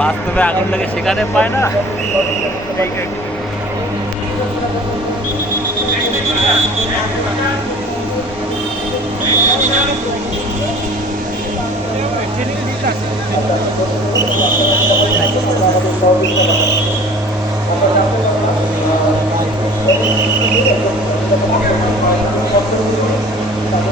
বাস্তবে আগুন লাগে সেখানে পায় না।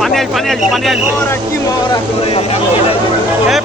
পানি আসবে পানি আসবে পানি আসবে কি মরা করে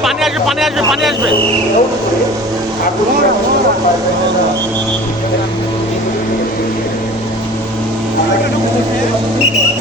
পানি আসবে পানি আসবে পানি আসবে।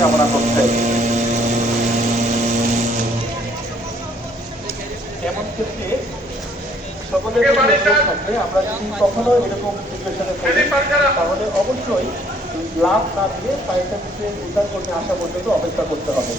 কামনা করছে এমন ক্ষেত্রে সকলের থাকবে আমরা যদি কখনো এরকম সিচুয়েশনে পড়ি তাহলে অবশ্যই লাভ না দিয়ে ফায়ার সার্ভিসে উদ্ধার করতে আসা পর্যন্ত অপেক্ষা করতে হবে।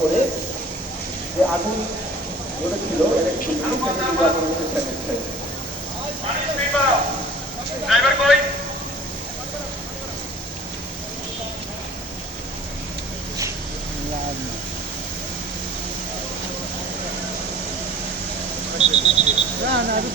করে যে আগুন ধরেছিল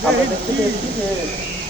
আমরা দেখতে পেয়েছি যে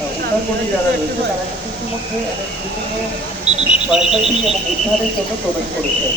উদ্ধারকর্মী যারা রয়েছে তারা ইতিমধ্যে ফায়ার সার্ভিস এবং উদ্ধারের জন্য প্রবেশ করেছে।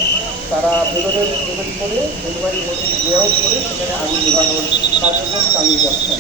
তারা ভেতরে প্রবেশ করে ডেলিভারি বডি লেআউট করে সেখানে আগুন নিভানোর কার্যক্রম চালিয়ে যাচ্ছে।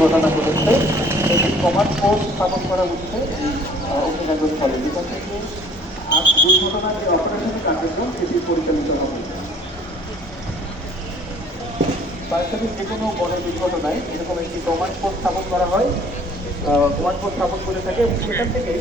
ঘটনা ঘটেছে এই কমান্ড পোস্ট স্থাপন করা হচ্ছে অগ্নিকাণ্ডের ফলে, যেখান থেকে দুর্ঘটনার যে অপারেশনের কার্যক্রম সেটি পরিচালিত হবে। ফায়ার সার্ভিস যে কোনো বড় দুর্ঘটনায় এরকম একটি কমান্ড পোস্ট স্থাপন করা হয়, কমান্ড পোস্ট স্থাপন করে থাকে এবং সেখান থেকে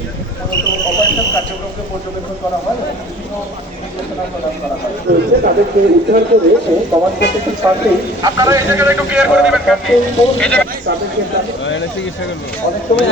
মূলত অপারেশন কার্যক্রমকে পর্যবেক্ষণ করা হয় এবং বিভিন্ন নির্দেশনা প্রদান করা হয়। তাদেরকে উদ্ধার করে কমান্ড পোস্টের পাশেই আপনারা এই জায়গাটা একটু ক্লিয়ার করে দিবেন। অনেক সময়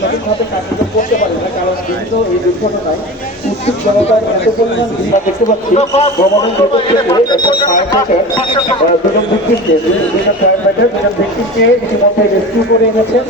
সঠিকভাবে কার্যক্রম করতে পারে না, কারণ বিভিন্ন এই দুর্ঘটনায় উচিত জনতার এত পরিমাণ আমরা দেখতে পাচ্ছি ভ্রমণের ভেতর থেকে একটা ফায়ার ফাইটার দুজন ব্যক্তিকে ইতিমধ্যে রেস্কিউ করে এনেছেন।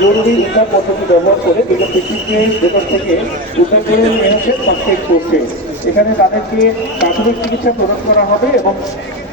জরুরি উদ্ধার পদ্ধতি ব্যবহার করে দুজন ব্যক্তিকে ভেতর থেকে উদ্ধার করে এনেছেন ফার্স্ট এইড কোর্সে। এখানে তাদেরকে প্রাথমিক চিকিৎসা প্রদান করা হবে এবং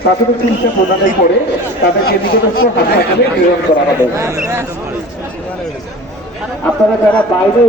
প্রাথমিক চিকিৎসা প্রদানের পরে তাদেরকে নিকটস্থ হাসপাতালে প্রেরণ করা হবে। আপনারা যারা বাইরে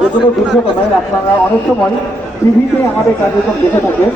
যে কোনো দুর্ঘটনায় আপনারা অনেক সময় টিভিতে আমাদের কার্যক্রম দেখে থাকেন,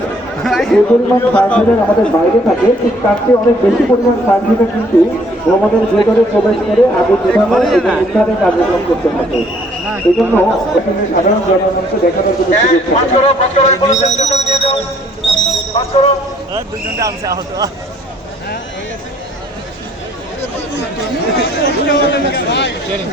যে পরিমাণ ফায়ার ফাইটার আমাদের বাইরে থাকে ঠিক তার চেয়ে অনেক বেশি পরিমাণ ফায়ার ফাইটার কিন্তু ভ্রমণের ভেতরে প্রবেশ করে আগুন নেভানো এবং উদ্ধারের কার্যক্রম করতে থাকে। এই জন্য সাধারণ জনগণকে দেখানোর জন্য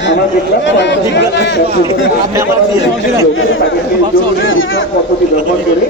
আমরা দেখলাম পদ্ধতি ব্যবহার করে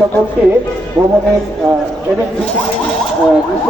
সকলকে ভ্রমণের দৃষ্টি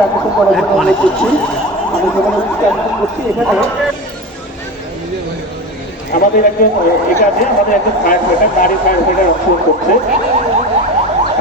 আকর্ষণ করার জন্য অনুরোধ করছি। আমি ভ্রমণের দৃষ্টি আকর্ষণ করছি এখানে আমাদের একজন ফায়ার ফাইটার গাড়ি ফায়ার ফাইটার অংশগ্রহণ করছে।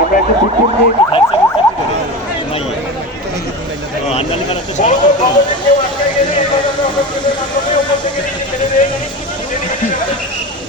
আমরা একজন ভিক্টিমকে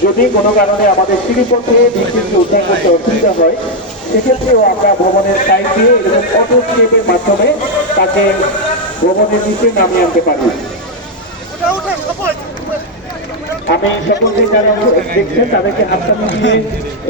যদি কোনো কারণে আমাদের সিঁড়িপথে ভিক্টিমকে উদ্ধার করতে অসুবিধা হয় সেক্ষেত্রেও আমরা ভ্রমণের সাইড দিয়ে এরকম অটো স্টেপের মাধ্যমে তাকে ভবনের নিচে নামিয়ে আনতে পারি। আমি সকলকে যারা দেখছেন তাদেরকে হাততালি দিয়ে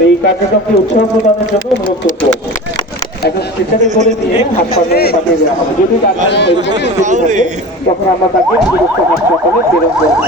এই কার্যক্রমকে উৎসাহ প্রদানের জন্য অনুরোধ করবো। এখন স্টেশনে করে দিয়ে হাসপাতালে পাঠিয়ে দেওয়া হবে। যদি তার থাকে তখন আমরা তাকে নিকটস্থ হাসপাতালে প্রেরণ করবো।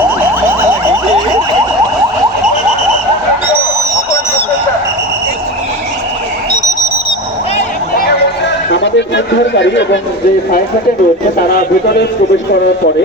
আমাদের উদ্ধারকারী এবং যে ফায়ার ফাইটার রয়েছে তারা ভেতরে প্রবেশ করার পরে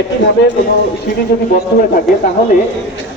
একইভাবে কোনো সিঁড়ি যদি বন্ধ হয়ে থাকে তাহলে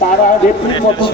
তারা রেফ্রির মধ্যে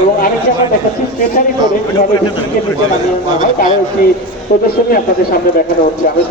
এবং আরেকটা আমরা দেখাচ্ছি স্ট্রেচারি করে কিভাবে রেফ্রিকে নিচে নামিয়ে আনা হয় তার একটি প্রদর্শনী আপনাদের সামনে দেখানো হচ্ছে। আমি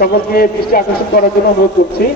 সকলকে দৃষ্টি আকর্ষণ করার জন্য অনুরোধ করছি।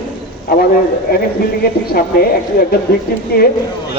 আমাদের এনএস বিল্ডিং এর ঠিক সামনে একজন ভিকটিমকে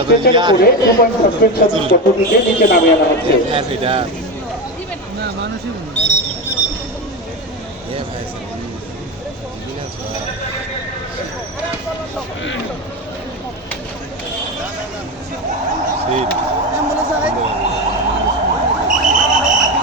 স্ট্রেচারি করে সুপার সাসপেনশন পদ্ধতিতে নিচে নামিয়ে আনা হচ্ছে।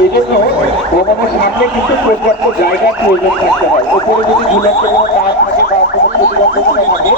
এই জন্য ভবনের সামনে কিন্তু পর্যাপ্ত জায়গার প্রয়োজন থাকতে হয়। উপরে যদি ঝুলন্ত কোনো তার থাকে বা কোনো প্রতিবন্ধকতা থাকে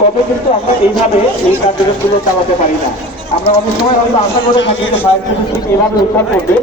তবে কিন্তু আমরা এইভাবে এই কার্যক্রমগুলো চালাতে পারি না। আমরা অনেক সময় হয়তো আশা করে থাকি যে ফায়ার সার্ভিস এভাবে উদ্ধার করবে,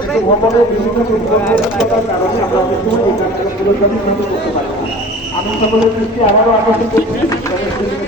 কিন্তু ভবনের বিভিন্ন প্রতিবন্ধকতার কারণে আমরা অনেক সময় এই কার্যক্রমগুলোর জন্য করতে পারি না। আমি সকলের দৃষ্টি আবারও আকর্ষণ করছি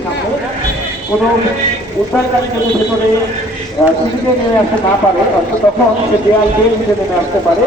সামনে কোনো উদ্ধারকারী যদি ভেতরে সিঁড়িতে নেমে আসতে না পারে অর্থাৎ তখন সে দেয়াল দিয়ে নিচে নেমে আসতে পারে।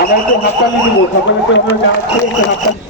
আমরা একটু হাততালি দিব, সকলকে আমরা জানাচ্ছি একটু হাততালি।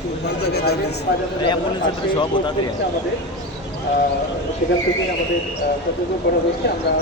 সেখান থেকে আমাদের সতর্ক করা হয়েছে। আমরা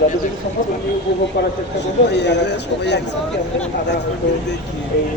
যতদিন সম্ভব আমি উপভোগ করার চেষ্টা করবো এই জায়গাটা সবাই তারা হয়তো এই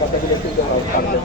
কথাগুলো শুনতে পারবেন।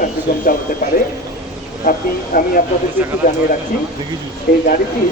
কার্যক্রম চালাতে পারে। আমি আপনাদেরকে একটু জানিয়ে রাখি, এই গাড়িটি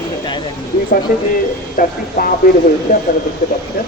দুই পাশে যে 4টি পা বের হয়েছে আপনারা দেখতে পাচ্ছেন,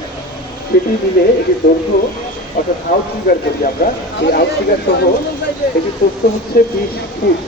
সেটি মিলে এটি দৈর্ঘ্য অর্থাৎ আউট ফিগার করি আমরা, এই আউট ফিগার সহ এটি প্রস্থ হচ্ছে 20 ফুট।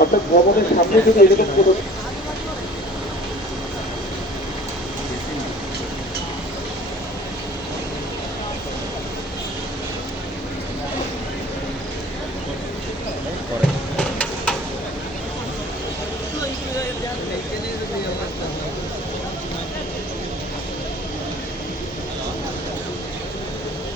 অর্থাৎ ভবনের সামনে যদি এরকম কোনো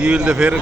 কি বলতে ফের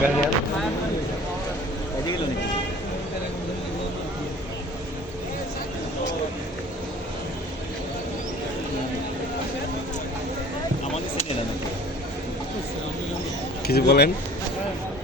কিছু বলেন।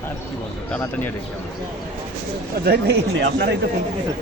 আর কি বলবো, টানাটানি রেখে আপনারাই তো ফোন দিতে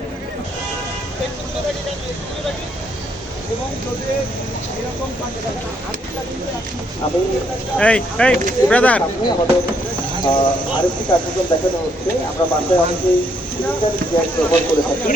ব্রাদার আরেকটি কার্যক্রম দেখানো হচ্ছে। আমরা বাসায় অনেকেই সিলিন্ডার গ্যাস ব্যবহার করে থাকি,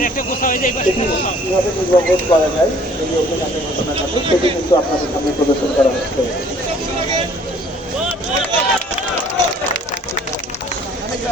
কীভাবে নির্বাচন করা যায় যদি অগ্নিকাণ্ডের ঘটনা ঘটে সেটি কিন্তু আপনাদের সামনে প্রদর্শন করা হচ্ছে।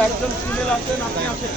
একজন ফিমেল আছেন, আপনি আছেন।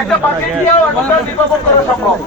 একটা বাকি দিয়েও আমরা নির্বাচন করা সম্ভব।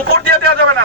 উপর দিয়ে দেওয়া যাবে না।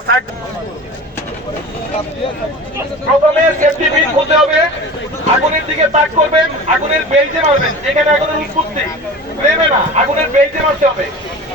প্রথমে সেফটি পিন খুলতে হবে, আগুনের দিকে তাক করবেন, আগুনের বেলচে মারবেন, এখানে আগুনের উৎপত্তি, ফ্লেমে না, আগুনের বেলচে মারতে হবে।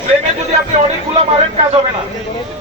ফ্লেমে যদি আপনি অনেকগুলো মারেন কাজ হবে না,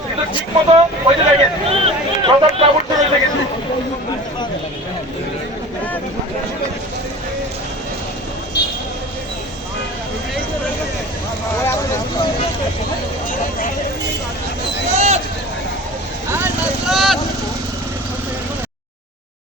কিন্তু ঠিক মতো ওই যে দেখেন প্রথম কাপড় চলে গেছে।